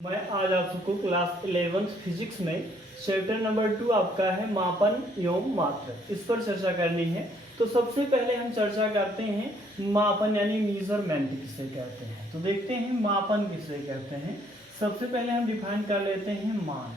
मैं आज आप सबको क्लास 11 फिजिक्स में चैप्टर नंबर 2 आपका है मापन एवं मात्रा, इस पर चर्चा करनी है। तो सबसे पहले हम चर्चा करते हैं मापन यानी मेजरमेंट किसे कहते हैं। तो देखते हैं मापन किसे कहते हैं। सबसे पहले हम डिफाइन कर लेते हैं मान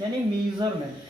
यानी मेजरमेंट।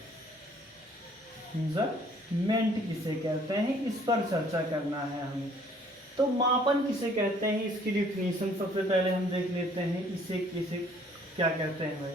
मेजरमेंट किसे कहते हैं, इस पर चर्चा करना है हमें। तो मापन किसे कहते हैं, इसकी डिफिनीशन सबसे पहले हम देख लेते हैं। इसे किसे क्या कहते हैं भाई।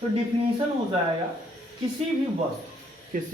तो डिफिनीशन हो जाएगा किसी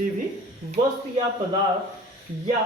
भी वस्तु या पदार्थ या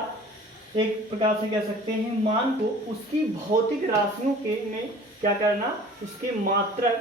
एक प्रकार से कह सकते हैं मान को उसकी भौतिक राशियों के में क्या करना, उसके मात्रक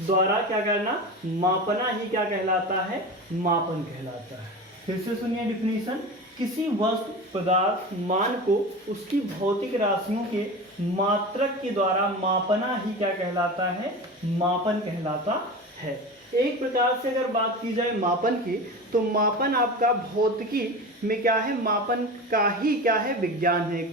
द्वारा क्या करना, मापना ही क्या कहलाता है, मापन कहलाता है। फिर से सुनिए डिफिनीशन। किसी वस्तु पदार्थ मान को उसकी भौतिक राशियों के मात्रक के द्वारा मापना ही क्या कहलाता है, मापन कहलाता है। एक प्रकार से अगर बात की जाए मापन की, तो मापन आपका भौतिकी में क्या है, मापन का ही क्या है, विज्ञान है एक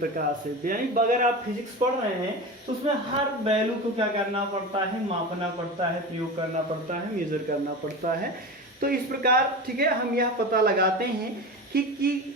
प्रकार से। यानी अगर आप फिजिक्स पढ़ रहे हैं तो उसमें हर वैल्यू को क्या करना पड़ता है, मापना पड़ता है, प्रयोग करना पड़ता है, मेजर करना पड़ता है। तो इस प्रकार ठीक है, हम यह पता लगाते हैं कि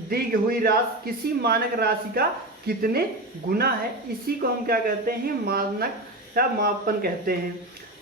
दी हुई राशि किसी मानक राशि का कितने गुना है, इसी को हम क्या कहते हैं, मानक या मापन कहते हैं।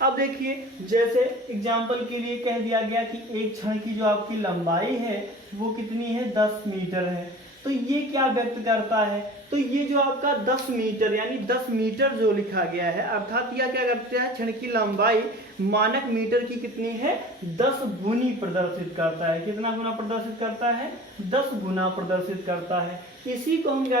अब देखिए, जैसे एग्जाम्पल के लिए कह दिया गया कि एक क्षण की जो आपकी लंबाई है वो कितनी है, 10 मीटर है। तो ये क्या व्यक्त करता है, तो ये जो आपका 10 मीटर यानी 10 मीटर जो लिखा गया है, अर्थात यह क्या करता है, क्षण की लंबाई मानक मीटर की कितनी है, 10 गुनी प्रदर्शित करता है। कितना गुना प्रदर्शित करता है, 10 गुना प्रदर्शित करता है। इसी को हम क्या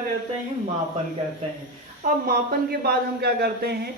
कहते हैं, मापन कहते हैं। अब मापन के बाद हम क्या करते हैं,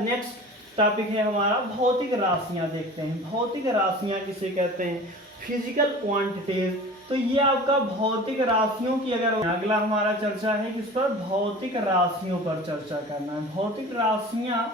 नेक्स्ट टॉपिक है हमारा भौतिक राशियां। देखते हैं भौतिक राशियां किसे कहते हैं, फिजिकल क्वांटिटीज। तो ये आपका भौतिक राशियों की, अगर अगला हमारा चर्चा है किस पर, भौतिक राशियों पर चर्चा करना है। भौतिक राशियां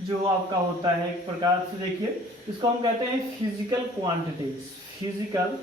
जो आपका होता है एक प्रकार से, देखिए इसको हम कहते हैं फिजिकल क्वांटिटीज। फिजिकल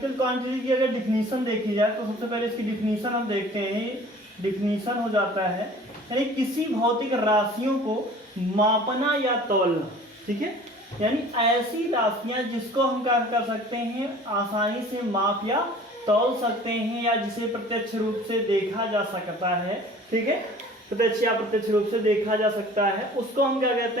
क्वांटिटी की अगर डिफिनीशन देखी जाए तो सबसे पहले इसकी डिफिनीशन हम देखते हैं। डिफिनीशन हो जाता है यानी किसी भौतिक राशियों को मापना या तौलना, ठीक है, यानी ऐसी राशियां जिसको हम क्या कर सकते हैं, आसानी से माप या तौल सकते हैं, या जिसे प्रत्यक्ष रूप से देखा जा सकता है, ठीक है, प्रत्यक्ष या अप्रत्यक्ष रूप से देखा जा सकता है, उसको हम क्या कहते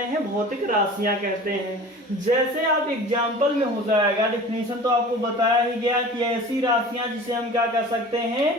हैं, भौतिक राशियां कहते हैं। जैसे आप एग्जाम्पल में हो जाएगा, डिफिनीशन तो आपको बताया ही गया कि ऐसी राशियां जिसे हम क्या कर सकते हैं,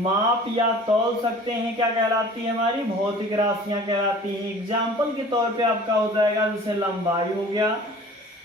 माप या तौल सकते हैं, क्या कहलाती है, हमारी भौतिक राशियां कहलाती हैं। एग्जाम्पल के तौर पे आपका हो जाएगा जैसे लंबाई हो गया,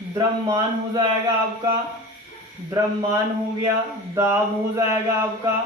द्रव्यमान हो जाएगा आपका, द्रव्यमान हो गया, दाब हो जाएगा आपका,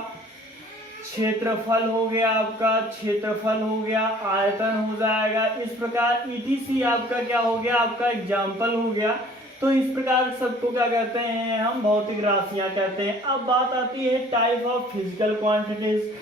क्षेत्रफल हो गया आपका, क्षेत्रफल हो गया, आयतन हो जाएगा। इस प्रकार ईटीसी आपका क्या हो गया, आपका एग्जाम्पल हो गया। तो इस प्रकार सबको क्या कहते हैं, हम भौतिक राशियां कहते हैं। अब बात आती है टाइप ऑफ फिजिकल क्वांटिटीज,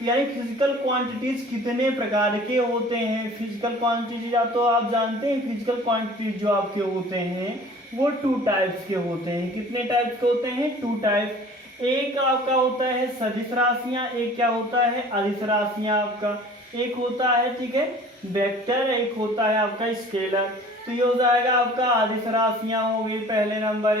यानी फिजिकल क्वांटिटीज कितने प्रकार के होते हैं। फिजिकल क्वांटिटीज आप तो आप जानते हैं, फिजिकल क्वांटिटीज जो आपके होते हैं वो 2 टाइप्स के होते हैं। कितने टाइप्स के होते हैं, 2 टाइप। एक आपका होता है सदिश राशियां, एक क्या होता है, अदिश राशियां। आपका एक होता है, ठीक है, वेक्टर, एक होता है आपका स्केलर। तो ये हो जाएगा आपका अदिश राशियां हो गई, पहले नंबर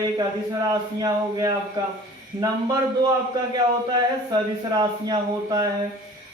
एक अदिश राशियां हो गया आपका। नंबर 2 आपका क्या होता है, सदिश राशियां होता है।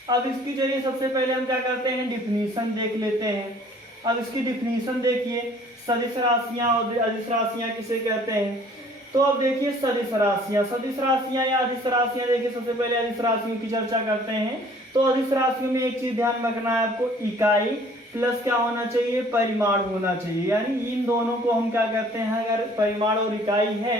अब इसकी जरिए सबसे पहले हम क्या करते हैं, डिफिनीशन देख लेते हैं। अब इसकी डिफिनीशन देखिए, सदिश राशियां और अदिश राशियां किसे कहते हैं। तो अब देखिए सदिश राशियां या अदिश राशियां, देखिए सबसे पहले अदिश राशियों की चर्चा करते हैं। तो अदिश राशियों में एक चीज ध्यान रखना है आपको, इकाई प्लस क्या होना चाहिए, परिमाण होना चाहिए। यानी इन दोनों को हम क्या कहते हैं, अगर परिमाण और इकाई है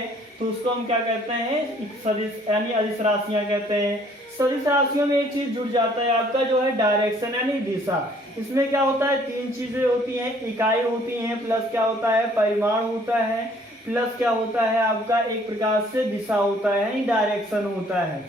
तो उसको हम क्या कहते हैं, सदिश यानी अदिश राशियां कहते हैं। सदिश राशियों में एक चीज जुड़ जाता है आपका, जो है डायरेक्शन यानी दिशा। इसमें क्या होता है, 3 चीजें होती हैं, इकाई होती है, प्लस क्या होता है, परिमाण होता है, प्लस क्या होता है आपका, एक प्रकार से दिशा होता है यानी डायरेक्शन होता है।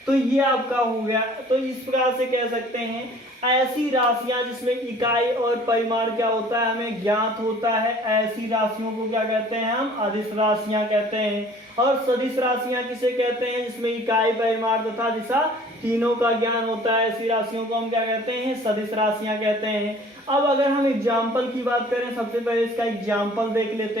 तो ये आपका हो गया। तो इस प्रकार से कह सकते हैं ऐसी राशियां जिसमें इकाई और परिमाण क्या होता है, हमें ज्ञात होता है, ऐसी राशियों को क्या कहते हैं, हम अदिश राशियां कहते हैं। और सदिश राशियां किसे कहते हैं, जिसमें इकाई, परिमाण तथा दिशा तीनों का ज्ञान होता है, ऐसी राशियों को हम क्या कहते हैं, सदिश राशियां कहते हैं। अब अगर हम एग्जाम्पल की बात करें, सबसे पहले इसका एग्जाम्पल देख लेते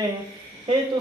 हैं। तो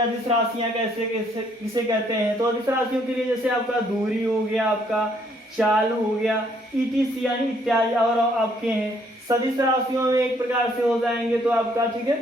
अदिश राशियां कैसे कैसे किसे कहते हैं, तो अदिश राशियों के लिए जैसे आपका दूरी हो गया, आपका चाल हो गया, ईटीसी यानी इत्यादि और आपके हैं। सदिश राशियों में एक प्रकार से हो जाएंगे तो आपका, ठीक है,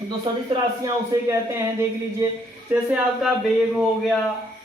तो सदिश राशियां उसे कहते हैं, देख लीजिए, जैसे आपका वेग हो गया,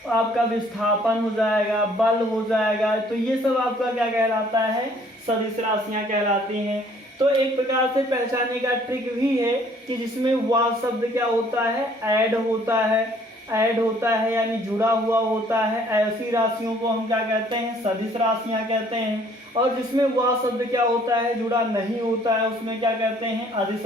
आपका विस्थापन हो जाएगा, बल हो जाएगा, तो ये सब आपका क्या कहलाता है, सदिश राशियां कहलाती हैं। तो एक प्रकार से पहचानने का ट्रिक भी है कि जिसमें वह शब्द क्या होता है, ऐड होता है, ऐड होता है यानी जुड़ा हुआ होता है, ऐसी राशियों को हम क्या कहते हैं, सदिश राशियां कहते हैं। और जिसमें वह शब्द क्या होता है, जुड़ा नहीं होता है, उसमें क्या कहते हैं, अदिश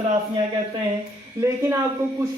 राशियां कहते हैं। लेकिन आपको कुछ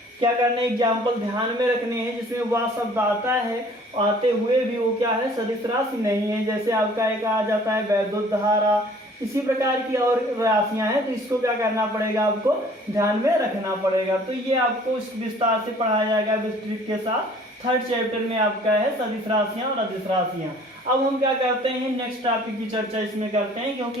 क्या करना है, एग्जाम्पल ध्यान में रखने हैं जिसमें वह शब्द आता है, आते हुए भी वो क्या है, सदिश राशि नहीं है। जैसे आपका एक आ जाता है वैद्युतधारा, इसी प्रकार की और राशियां हैं, तो इसको क्या करना पड़ेगा, आपको ध्यान में रखना पड़ेगा। तो ये आपको इस विस्तार से पढ़ाया जाएगा विस्तृत के साथ। 3rd चैप्टर में आपका है सदिश राशियां और अदिश राशियां। अब हम क्या करते हैं, नेक्स्ट टॉपिक की चर्चा इसमें करते हैं, क्योंकि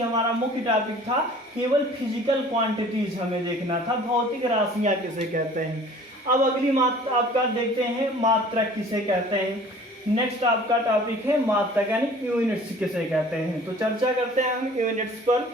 हमारा मुख्य टॉपिक था केवल फिजिकल क्वांटिटीज हमें देखना था, भौतिक राशियां किसे कहते हैं। अब अगली मात्रा आपका देखते हैं, मात्रक किसे कहते हैं। नेक्स्ट आपका टॉपिक है मात्रक यानी यूनिट्स किसे कहते हैं। तो चर्चा करते हैं हम यूनिट्स पर।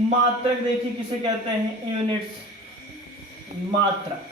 मात्रक देखिए किसे कहते हैं, यूनिट्स, मात्रक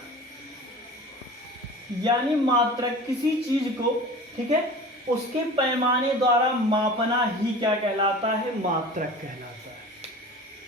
यानी मात्रक किसी चीज को, ठीक है, उसके पैमाने द्वारा मापना ही क्या कहलाता है, मात्रक कहलाता है।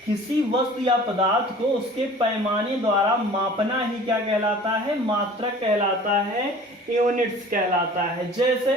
किसी वस्तु या पदार्थ को उसके पैमाने द्वारा मापना ही क्या कहलाता है, मात्रक कहलाता है, यूनिट्स कहलाता है। जैसे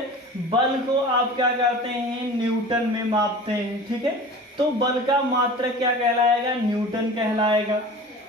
बल को आप क्या कहते हैं, न्यूटन में मापते हैं, ठीक है, तो बल का मात्रक क्या कहलाएगा, न्यूटन कहलाएगा।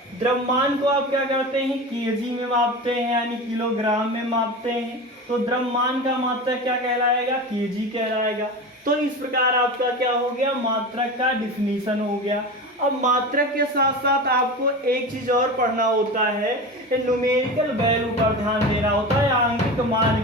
द्रव्यमान को आप क्या करते हैं, केजी में मापते हैं यानी किलोग्राम में मापते हैं, तो द्रव्यमान का मात्रक क्या कहलाएगा, केजी कहलाएगा। तो इस प्रकार आपका क्या हो गया, मात्रक का डिफिनीशन हो गया। अब मात्रक के साथ साथ आपको एक चीज और पढ़ना होता है, न्यूमेरिकल वैल्यू पर ध्यान देना होता है, आंकिक मान,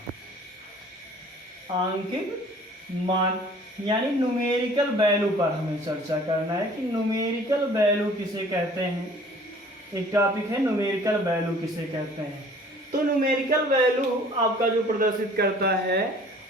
आंकिक मान यानी न्यूमेरिकल वैल्यू पर हमें चर्चा करना है कि न्यूमेरिकल वैल्यू किसे कहते हैं। एक टॉपिक है न्यूमेरिकल वैल्यू किसे कहते हैं। तो न्यूमेरिकल वैल्यू आपका जो प्रदर्शित करता है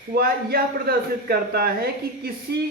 वह यह प्रदर्शित करता है कि किसी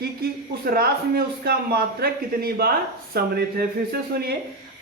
कि उस राशि में उसका मात्रक कितनी बार सम्मिलित है। फिर से सुनिए,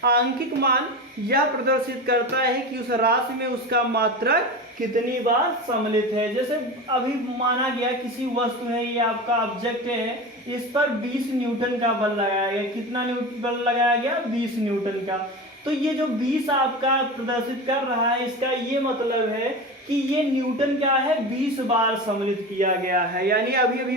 आंकिक मान यह प्रदर्शित करता है कि उस राशि में उसका मात्रक कितनी बार सम्मिलित है। जैसे अभी माना गया किसी वस्तु है, ये आपका ऑब्जेक्ट है, इस पर 20 न्यूटन का बल लगाया गया। कितना बल लगाया गया, 20 न्यूटन का। तो ये जो 20 आपका प्रदर्शित कर रहा है, इसका ये मतलब है कि ये न्यूटन क्या है, 20 बार सम्मिलित किया गया है। यानी अभी अभी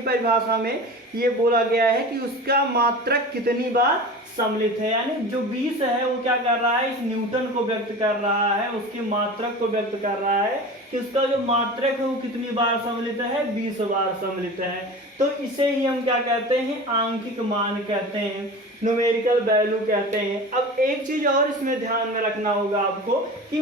परिभाषा में ये बोला गया है कि उसका मात्रक कितनी बार सम्मिलित है, यानी जो 20 है वो क्या कर रहा है, इस न्यूटन को व्यक्त कर रहा है, उसके मात्रक को व्यक्त कर रहा है कि उसका जो मात्रक है वो कितनी बार सम्मिलित है, 20 बार सम्मिलित है। तो इसे ही हम क्या कहते हैं, आंकिक मान कहते हैं, न्यूमेरिकल वैल्यू कहते हैं। अब एक चीज और इसमें ध्यान में रखना होगा आपको कि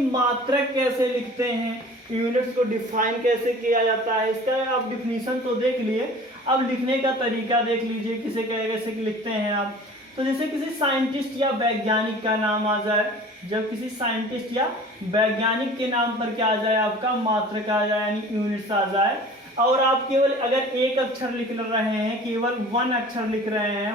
मात्रक कैसे लिखते हैं, यूनिट्स को डिफाइन कैसे किया जाता है। इसका आप डिफिनीशन तो देख लिए, अब लिखने का तरीका देख लीजिए किसे कैसे लिखते हैं आप। तो जैसे किसी साइंटिस्ट या वैज्ञानिक का नाम आ जाए, जब किसी साइंटिस्ट या वैज्ञानिक के नाम पर क्या आ जाए, आपका मात्रक आ जाए यानी यूनिट्स आ जाए, और आप केवल अगर एक अक्षर लिख रहे हैं, केवल 1 अक्षर लिख रहे हैं,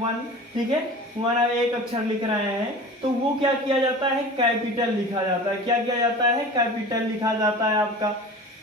1, ठीक है, 1 एक अक्षर लिख रहे हैं, तो वो क्या किया जाता है, कैपिटल लिखा जाता है। क्या किया जाता है, कैपिटल लिखा जाता है, आपका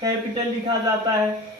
कैपिटल लिखा जाता है।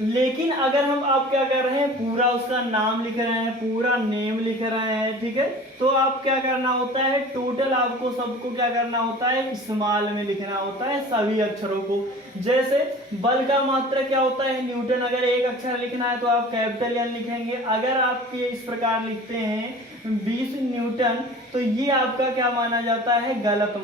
लेकिन अगर हम आप क्या कर रहे हैं, पूरा उसका नाम लिख रहे हैं, पूरा नेम लिख रहे हैं, ठीक है, तो आप क्या करना होता है, टोटल आपको सबको क्या करना होता है, स्मॉल में लिखना होता है सभी अक्षरों को। जैसे बल का मात्रक क्या होता है, न्यूटन, अगर एक अक्षर लिखना है तो आप कैपिटल एन लिखेंगे। अगर आप ये इस प्रकार लिखते हैं 20 न्यूटन, तो ये आपका क्या माना जाता है, गलत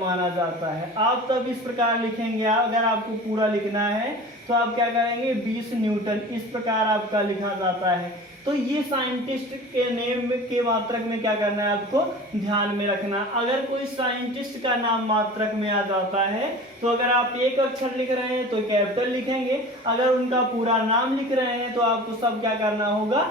माना जाता है। आप तब इस प्रकार लिखेंगे, अगर आपको पूरा लिखना है तो आप क्या करेंगे 20 न्यूटन, इस प्रकार आपका लिखा जाता है। तो ये साइंटिस्ट के नेम के मात्रक में क्या करना है आपको ध्यान में रखना। अगर कोई साइंटिस्ट का नाम मात्रक में आ जाता है तो अगर आप एक अक्षर लिख रहे हैं तो कैपिटल लिखेंगे, अगर उनका पूरा नाम लिख रहे हैं तो आपको सब क्या करना होगा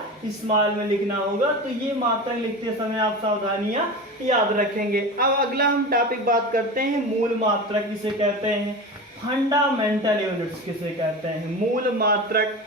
स्मॉल में लिखना होगा। तो ये मात्रक लिखते समय आप सावधानियां याद रखेंगे। अब अगला हम टॉपिक बात करते हैं मूल मात्रक किसे कहते हैं, फंडामेंटल यूनिट्स किसे कहते हैं, मूल मात्रक।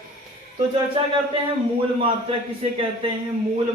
तो चर्चा करते हैं मूल मात्रक किसे कहते हैं। मूल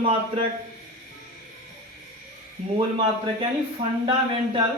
मात्रक यानी फंडामेंटल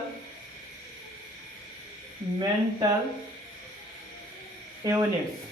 यूनिट्स,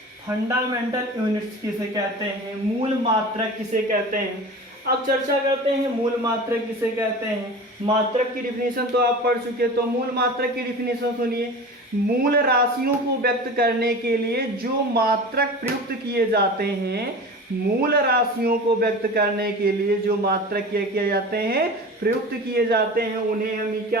फंडामेंटल यूनिट्स किसे कहते हैं, मूल मात्रक किसे कहते हैं। अब चर्चा करते हैं मूल मात्रक किसे कहते हैं। मात्रक की डिफिनीशन तो आप पढ़ चुके, तो मूल मात्रक की डिफिनीशन सुनिए। मूल राशियों को व्यक्त करने के लिए जो मात्रक प्रयुक्त किए जाते हैं, मूल राशियों को व्यक्त करने के लिए जो मात्रक क्या किए जाते हैं प्रयुक्त किए जाते हैं, उन्हें हम क्या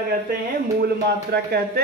कहते हैं मूल मात्रक कहते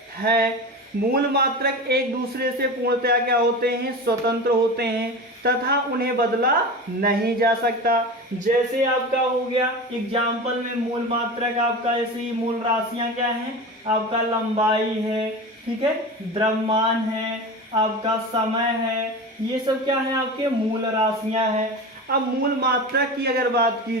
हैं। मूल मात्रक एक दूसरे से पूर्णतया क्या होते हैं स्वतंत्र होते हैं तथा उन्हें बदला नहीं जा सकता। जैसे आपका हो गया एग्जाम्पल में मूल मात्रक आपका जैसे मूल राशियां क्या हैं आपका लंबाई है, ठीक है, द्रव्यमान है, आपका समय है, ये सब क्या है आपके मूल राशियां हैं। अब मूल मात्रक की अगर बात की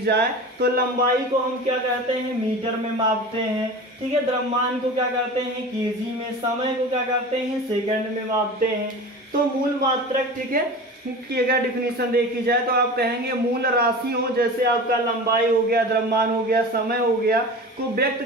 जाए तो लंबाई को हम क्या कहते हैं मीटर में मापते हैं, ठीक है, द्रव्यमान को क्या करते हैं केजी में, समय को क्या करते हैं सेकंड में मापते हैं। तो मूल मात्रक ठीक है की अगर डिफिनीशन देखी जाए तो आप कहेंगे मूल राशियों जैसे आपका लंबाई हो गया, द्रव्यमान हो गया, समय हो गया को व्यक्त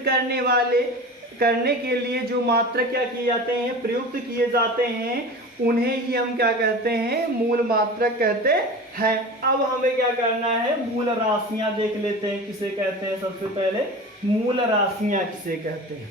करने के लिए जो मात्रक क्या किए जाते हैं प्रयुक्त किए जाते हैं, उन्हें ही हम क्या कहते हैं मूल मात्रक कहते हैं। अब हमें क्या करना है मूल राशियां देख लेते हैं किसे कहते हैं। सबसे पहले मूल राशियां किसे कहते हैं,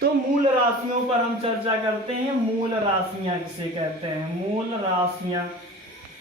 तो मूल राशियों पर हम चर्चा करते हैं। मूल राशियां किसे कहते हैं,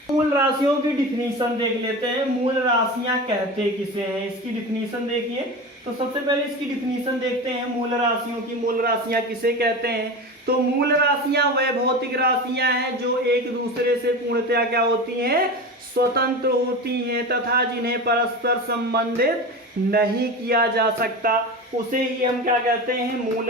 मूल राशियों की डिफिनीशन देख लेते हैं। मूल राशियां कहते किसे हैं, इसकी डिफिनीशन देखिए। तो सबसे पहले इसकी डिफिनीशन देखते हैं मूल राशियों की। मूल राशियां किसे कहते हैं, तो मूल राशियां वह भौतिक राशियां हैं जो एक दूसरे से पूर्णतया क्या होती हैं स्वतंत्र होती हैं तथा जिन्हें परस्पर संबंधित नहीं किया जा सकता, उसे ही हम क्या कहते हैं मूल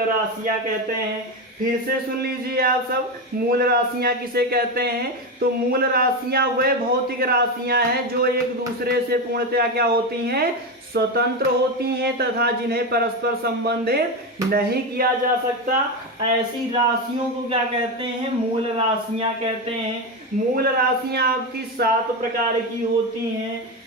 राशियां कहते हैं। फिर से सुन लीजिए आप सब, मूल राशियां किसे कहते हैं, तो मूल राशियां वह भौतिक राशियां हैं जो एक दूसरे से पूर्णतया क्या होती हैं स्वतंत्र होती हैं तथा जिन्हें परस्पर संबंधित नहीं किया जा सकता, ऐसी राशियों को क्या कहते हैं मूल राशियां कहते हैं। मूल राशियां आपकी 7 प्रकार की होती हैं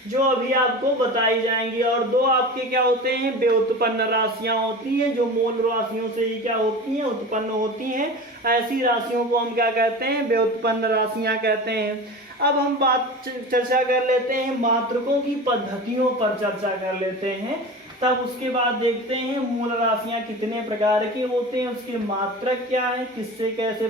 जो अभी आपको बताई जाएंगी, और 2 आपके क्या होते हैं व्युत्पन्न राशियां होती हैं जो मूल राशियों से ही क्या होती हैं उत्पन्न होती हैं। ऐसी राशियों को हम क्या कहते हैं व्युत्पन्न राशियां कहते हैं। अब हम चर्चा कर लेते हैं मात्रकों की पद्धतियों पर चर्चा कर लेते हैं, तब उसके बाद देखते हैं मूल राशियां कितने प्रकार के होते हैं, उसके मात्रक क्या है, किससे कैसे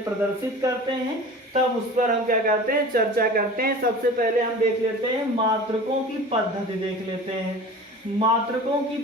प्रदर्शित करते हैं, तब उस पर हम क्या करते हैं चर्चा करते हैं। सबसे पहले हम देख लेते हैं मात्रकों की पद्धति देख लेते हैं। मात्रकों की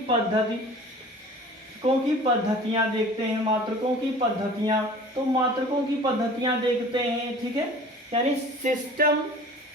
पद्धतियां देखते हैं। मात्रकों की पद्धतियां, तो मात्रकों की पद्धतियां देखते हैं, ठीक है, यानी सिस्टम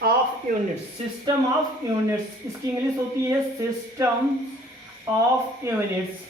ऑफ यूनिट्स, इसकी इंग्लिश होती है सिस्टम ऑफ यूनिट्स।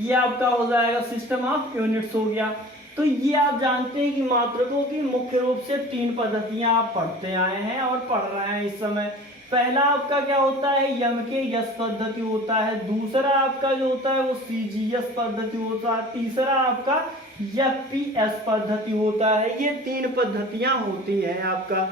ये आपका हो जाएगा सिस्टम ऑफ यूनिट्स हो गया। तो ये आप जानते हैं कि मात्रकों की मुख्य रूप से 3 पद्धतियां आप पढ़ते आए हैं और पढ़ रहे हैं इस समय। पहला आपका क्या होता है यम के यस पद्धति होता है, दूसरा आपका जो होता है वो सीजीएस पद्धति होता है, तीसरा आपका एफपीएस पद्धति होता है। ये 3 पद्धतियां होती है आपका।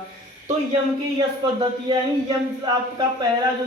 तो यम की यस पद्धति यानी यम आपका पहला जो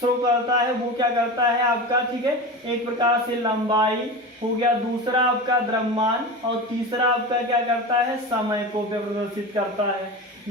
शो करता है वो क्या करता है आपका, ठीक है, एक प्रकार से लंबाई हो गया, दूसरा आपका द्रव्यमान और तीसरा आपका क्या करता है समय को प्रदर्शित करता है।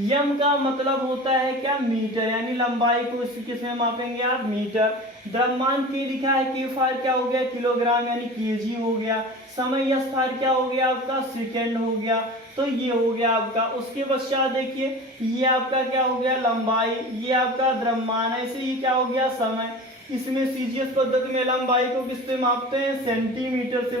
यम का मतलब होता है क्या मीटर, यानी लंबाई को किसमें मापेंगे आप मीटर। द्रव्यमान के लिखा है के फार क्या हो गया किलोग्राम यानी केजी हो गया। समय यस फार क्या हो गया आपका सेकेंड हो गया। तो ये हो गया आपका। उसके पश्चात देखिए ये आपका क्या हो गया लंबाई, ये आपका द्रव्यमान है, इसे ये क्या हो गया समय। इसमें सीजीएस पद्धति में लंबाई को किससे मापते हैं? सेंटीमीटर से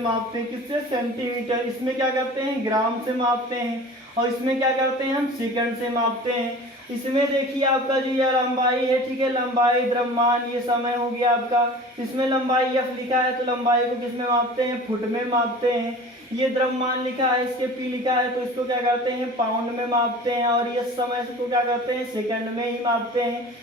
मापते हैं। किससे? सेंटीमीटर। इसमें क्या करते हैं? ग्राम से मापते हैं। और इसमें क्या करते हैं? हम सेकंड से मापते हैं। इसमें देखिए आपका जो यह लंबाई है, ठीक है, लंबाई, द्रव्यमान, ये समय हो गया आपका। इसमें लंबाई एफ लिखा है तो लंबाई को किस में मापते हैं? फुट में मापते हैं। ये द्रव्यमान लिखा है, इसके पी लिखा है तो इसको क्या करते हैं? पाउंड में मापते हैं। और ये समय को क्या करते हैं? सेकंड में ही मापते हैं।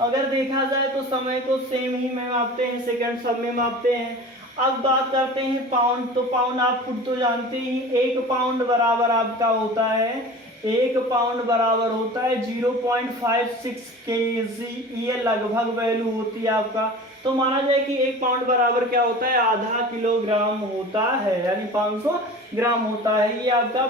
अगर देखा जाए तो समय को सेम ही में मापते हैं, सेकंड सब में मापते हैं। अब बात करते हैं पाउंड। तो पाउंड आप फुट तो जानते ही, 1 पाउंड बराबर आपका होता है, 1 पाउंड बराबर होता है 0.56 केजी। ये लगभग वैल्यू होती है आपका। तो माना जाए कि 1 पाउंड बराबर क्या होता है? आधा किलोग्राम होता है, यानी 500 ग्राम होता है। ये आपका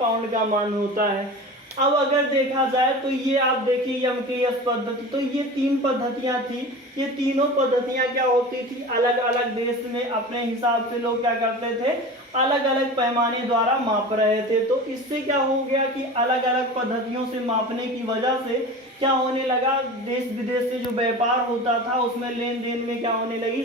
पाउंड का मान होता है। अब अगर देखा जाए तो ये आप देखिए एमकेएस पद्धति, तो ये 3 पद्धतियां थी। ये तीनों पद्धतियां क्या होती थी? अलग अलग देश में अपने हिसाब से लोग क्या करते थे? अलग अलग पैमाने द्वारा माप रहे थे। तो इससे क्या हो गया कि अलग अलग पद्धतियों से मापने की वजह से क्या होने लगा? देश विदेश से जो व्यापार होता था उसमें लेन देन में क्या होने लगी?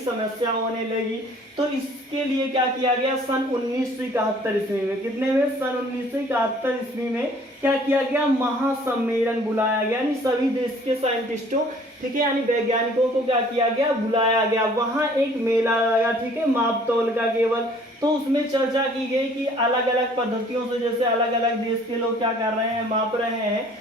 समस्या होने लगी। तो इसके लिए क्या किया गया? सन 1971 ईस्वी में, कितने में? सन 1971 ईस्वी में क्या किया गया? महासम्मेलन बुलाया गया, यानी सभी देश के साइंटिस्टों, ठीक है, यानी वैज्ञानिकों को क्या किया गया? बुलाया गया। वहां एक मेला लगा, ठीक है, माप तौल का केवल। तो उसमें चर्चा की गई कि अलग अलग पद्धतियों से, जैसे अलग अलग देश के लोग क्या कर रहे हैं? माप रहे हैं।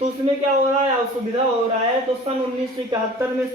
तो उसमें क्या हो रहा है? असुविधा हो रहा है। तो सन 1971 में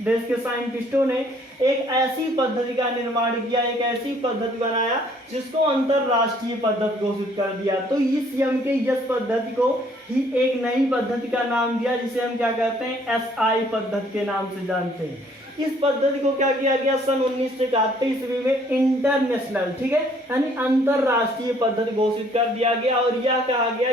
देश के साइंटिस्टों ने एक ऐसी पद्धति का निर्माण किया, एक ऐसी पद्धति बनाया जिसको अंतरराष्ट्रीय पद्धति घोषित कर दिया। तो इस एमकेएस पद्धति को ही एक नई पद्धति का नाम दिया, जिसे हम क्या कहते हैं? एसआई पद्धति के नाम से जानते हैं। इस पद्धति को क्या किया गया? सन 1971 ईस्वी में इंटरनेशनल, ठीक है, यानी अंतरराष्ट्रीय पद्धति घोषित कर दिया गया। और यह कहा गया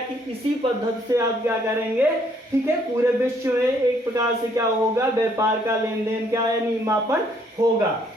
कि इसी पद्धति से आप क्या करेंगे? ठीक है, पूरे विश्व में एक प्रकार से क्या होगा? व्यापार का लेन देन क्या, यानी मापन होगा।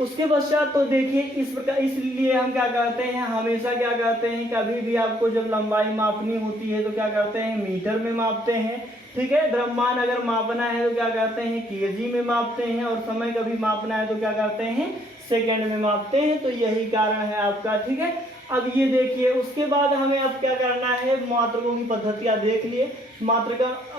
उसके पश्चात तो देखिए इस प्रकार, इसलिए हम क्या करते हैं? हमेशा क्या करते हैं? कभी भी आपको जब लंबाई मापनी होती है तो क्या करते हैं? मीटर में मापते हैं, ठीक है। द्रव्यमान अगर मापना है तो क्या करते हैं? केजी में मापते हैं। और समय कभी मापना है तो क्या करते हैं? सेकंड में मापते हैं। तो यही कारण है आपका, ठीक है। अब ये देखिए, उसके बाद हमें अब क्या करना है? मात्रकों की पद्धतियां देख लिए। मात्रका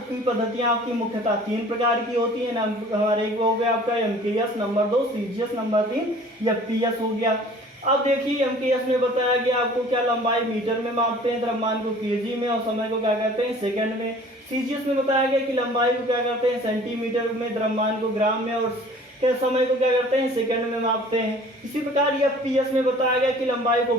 की पद्धतियां आपकी मुख्यतः 3 प्रकार की होती है। नंबर 1 हो गया आपका MKS, number 2 CGS, number 3 FPS हो गया। अब देखिए एमकेएस में बताया गया आपको क्या? लंबाई मीटर में मापते हैं, द्रव्यमान को केजी में, और समय को क्या कहते हैं? सेकंड में। सीजीएस में बताया गया कि लंबाई को क्या करते हैं? सेंटीमीटर में, द्रव्यमान को ग्राम में, और समय को क्या करते हैं? सेकंड में मापते हैं। इसी प्रकार एफपीएस में बताया गया कि लंबाई को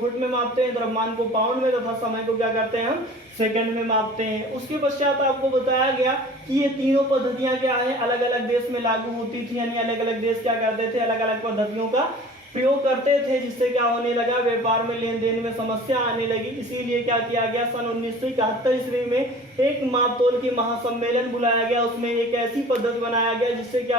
फुट में मापते हैं, द्रव्यमान को पाउंड में, तथा समय को क्या करते हैं? हम सेकंड में मापते हैं। उसके पश्चात आपको बताया गया कि ये तीनों पद्धतियां क्या है? अलग अलग देश में लागू होती थी, यानी अलग अलग देश क्या करते थे? अलग अलग पद्धतियों का प्रयोग करते थे, जिससे क्या होने लगा? व्यापार में, लेन देन में समस्या आने लगी। इसीलिए क्या किया गया? सन 1971 ईस्वी में एक मापतोल की महासम्मेलन बुलाया गया। उसमें एक ऐसी पद्धति बनाया गया जिससे क्या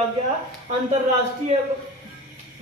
हो गया? अंतरराष्ट्रीय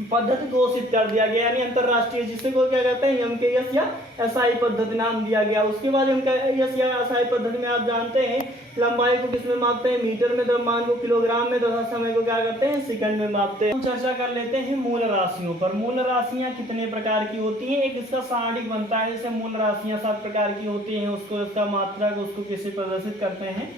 पद्धति घोषित कर दिया गया, यानी अंतरराष्ट्रीय, जिसे को क्या कहते हैं? एमकेएस या एसआई पद्धति नाम दिया गया। उसके बाद एमकेएस या एसआई पद्धति में आप जानते हैं लंबाई को किसमें मापते हैं? मीटर में, द्रव्यमान को किलोग्राम में, तथा समय को क्या करते हैं? सेकंड में मापते हैं। हम चर्चा कर लेते हैं मूल राशियों पर। मूल राशियां कितने प्रकार की होती हैं? एक इसका सारणिक बनता है, जैसे मूल राशियां 7 प्रकार की होती हैं। उसको, इसका मात्रक, उसको कैसे प्रदर्शित करते हैं।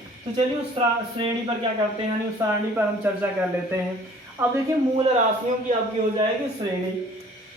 तो चलिए उस श्रेणी पर क्या करते हैं, यानी उस सारणी पर हम चर्चा कर लेते हैं। अब देखिए मूल राशियों की आपकी हो जाएगी श्रेणी।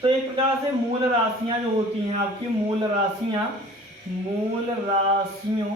तो एक प्रकार से मूल राशियां जो होती हैं आपकी, मूल राशियों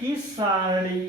की सारणी।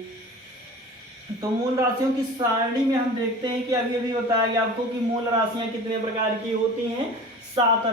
तो मूल राशियों की सारणी में हम देखते हैं कि अभी बताया गया आपको कि मूल राशियां कितने प्रकार की होती हैं? 7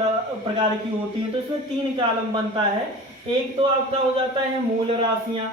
प्रकार की होती हैं। तो इसमें 3 कॉलम बनता है। एक तो आपका हो जाता है मूल राशियां,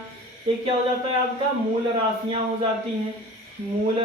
एक क्या हो जाता है आपका? मूल राशियां हो जाती हैं। मूल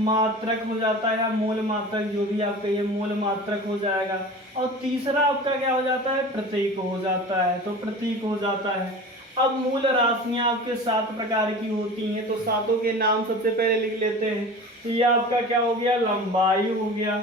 मात्रक हो जाता है, मूल मात्रक, जो भी आप कहिए मूल मात्रक हो जाएगा। और तीसरा आपका क्या हो जाता है? प्रतीक हो जाता है। तो प्रतीक हो जाता है। अब मूल राशियां आपके 7 प्रकार की होती हैं। तो सातों के नाम सबसे पहले लिख लेते हैं। तो ये आपका क्या हो गया? लंबाई हो गया,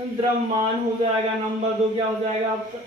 द्रव्यमान हो जाएगा। नंबर 2 क्या हो जाएगा आपका?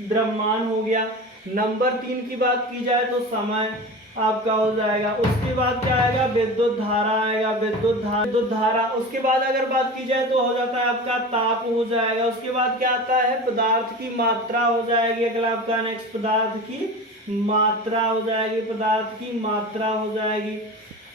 द्रव्यमान हो गया। नंबर 3 की बात की जाए तो समय, आपका हो जाएगा। उसके बाद क्या आएगा, विद्युत धारा आएगा, विद्युत धारा। उसके बाद अगर बात की जाए तो हो जाता है आपका ताप हो जाएगा। उसके बाद क्या आता है, पदार्थ की मात्रा हो जाएगी। अगला आपका नेक्स्ट पदार्थ की मात्रा हो जाएगी, पदार्थ की मात्रा हो जाएगी।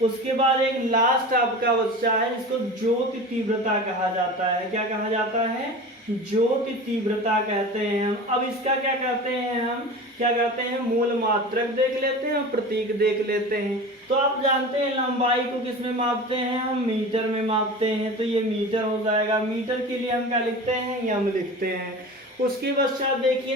उसके बाद एक लास्ट आपका बच्चा है, इसको ज्योति तीव्रता कहा जाता है। क्या कहा जाता है, ज्योति तीव्रता कहते हैं हम। अब इसका क्या करते हैं, हम क्या करते हैं, मूल मात्रक देख लेते हैं और प्रतीक देख लेते हैं। तो आप जानते हैं लंबाई को किस में मापते हैं, हम मीटर में मापते हैं। तो ये मीटर हो जाएगा। मीटर के लिए हम क्या लिखते हैं, यम लिखते हैं। उसके पश्चात देखिए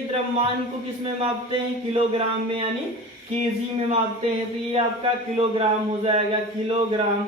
द्रव्यमान को किस में मापते हैं, किलोग्राम में यानी केजी में मापते हैं। तो ये आपका किलोग्राम हो जाएगा, किलोग्राम,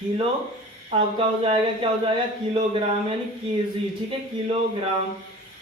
किलो आपका हो जाएगा, क्या हो जाएगा, किलोग्राम यानी केजी। ठीक है, किलोग्राम,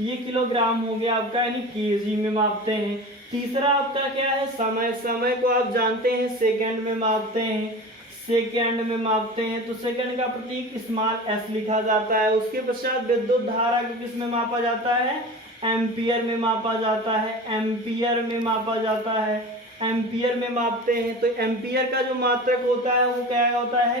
ये किलोग्राम हो गया आपका, यानी केजी में मापते हैं। तीसरा आपका क्या है, समय। समय को आप जानते हैं सेकंड में मापते हैं, सेकंड में मापते हैं। तो सेकंड का प्रतीक स्मॉल एस लिखा जाता है। उसके पश्चात विद्युत धारा को किस में मापा जाता है, एम्पियर में मापा जाता है, एम्पियर में मापा जाता है, एम्पियर में मापते हैं। तो एम्पियर का जो मात्रक होता है वो क्या होता है,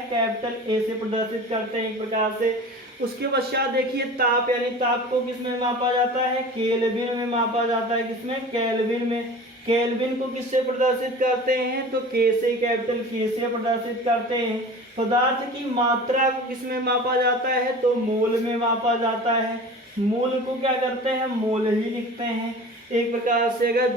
कैपिटल ए से प्रदर्शित करते हैं एक प्रकार से। उसके पश्चात देखिए ताप, यानी ताप को किस में मापा जाता है, केल्विन में मापा जाता है। किसमें, केल्विन में। केल्विन को किससे प्रदर्शित करते हैं, तो के से, कैपिटल के से प्रदर्शित करते हैं। पदार्थ की मात्रा को किस में मापा जाता है, तो मोल में मापा जाता है। मोल को क्या करते हैं, मोल ही लिखते हैं एक प्रकार से। अगर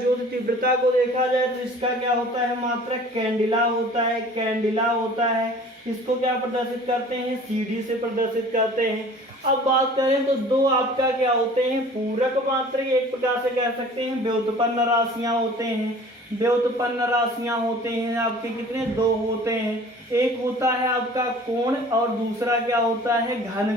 ज्योति तीव्रता को देखा जाए तो इसका क्या होता है, मात्रक कैंडिला होता है, कैंडिला होता है। इसको क्या प्रदर्शित करते हैं, सीडी से प्रदर्शित करते हैं। अब बात करें तो दो आपका क्या होते हैं, पूरक मात्रक, एक प्रकार से कह सकते हैं व्युत्पन्न राशियां होते हैं। व्युत्पन्न राशियां होते हैं आपके कितने, दो होते हैं। एक होता है आपका कोण और दूसरा क्या होता है, घन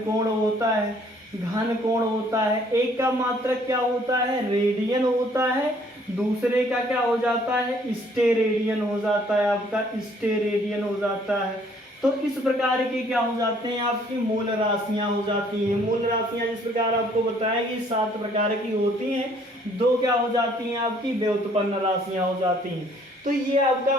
कोण होता है, घन कोण होता है। एक का मात्रक क्या होता है, रेडियन होता है, दूसरे का क्या हो जाता है, स्टेरेडियन हो जाता है, आपका स्टेरेडियन हो जाता है। तो इस प्रकार के क्या हो जाते हैं, आपकी मूल राशियां हो जाती हैं। मूल राशियां जिस प्रकार आपको बताएगी 7 प्रकार की होती हैं, 2 क्या हो जाती हैं, आपकी व्युत्पन्न राशियां हो जाती हैं। तो ये आपका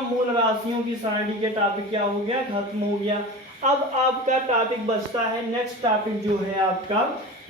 मूल राशियों की सारणी के टॉपिक क्या हो गया, खत्म हो गया। अब आपका टॉपिक बचता है, नेक्स्ट टॉपिक जो है आपका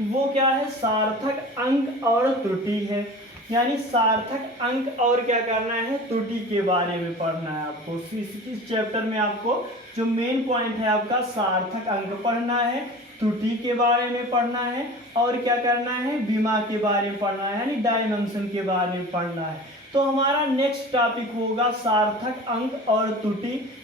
वो क्या है, सार्थक अंक और त्रुटि है। यानी सार्थक अंक और क्या करना है, त्रुटि के बारे में पढ़ना है आपको। इस चैप्टर में आपको जो मेन पॉइंट है आपका सार्थक अंक पढ़ना है, त्रुटि के बारे में पढ़ना है और क्या करना है, विमा के बारे में पढ़ना है, यानी डायमेंशन के बारे में पढ़ना है। तो हमारा नेक्स्ट टॉपिक होगा सार्थक अंक और त्रुटि।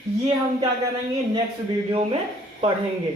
ये हम क्या करेंगे, नेक्स्ट वीडियो में पढ़ेंगे।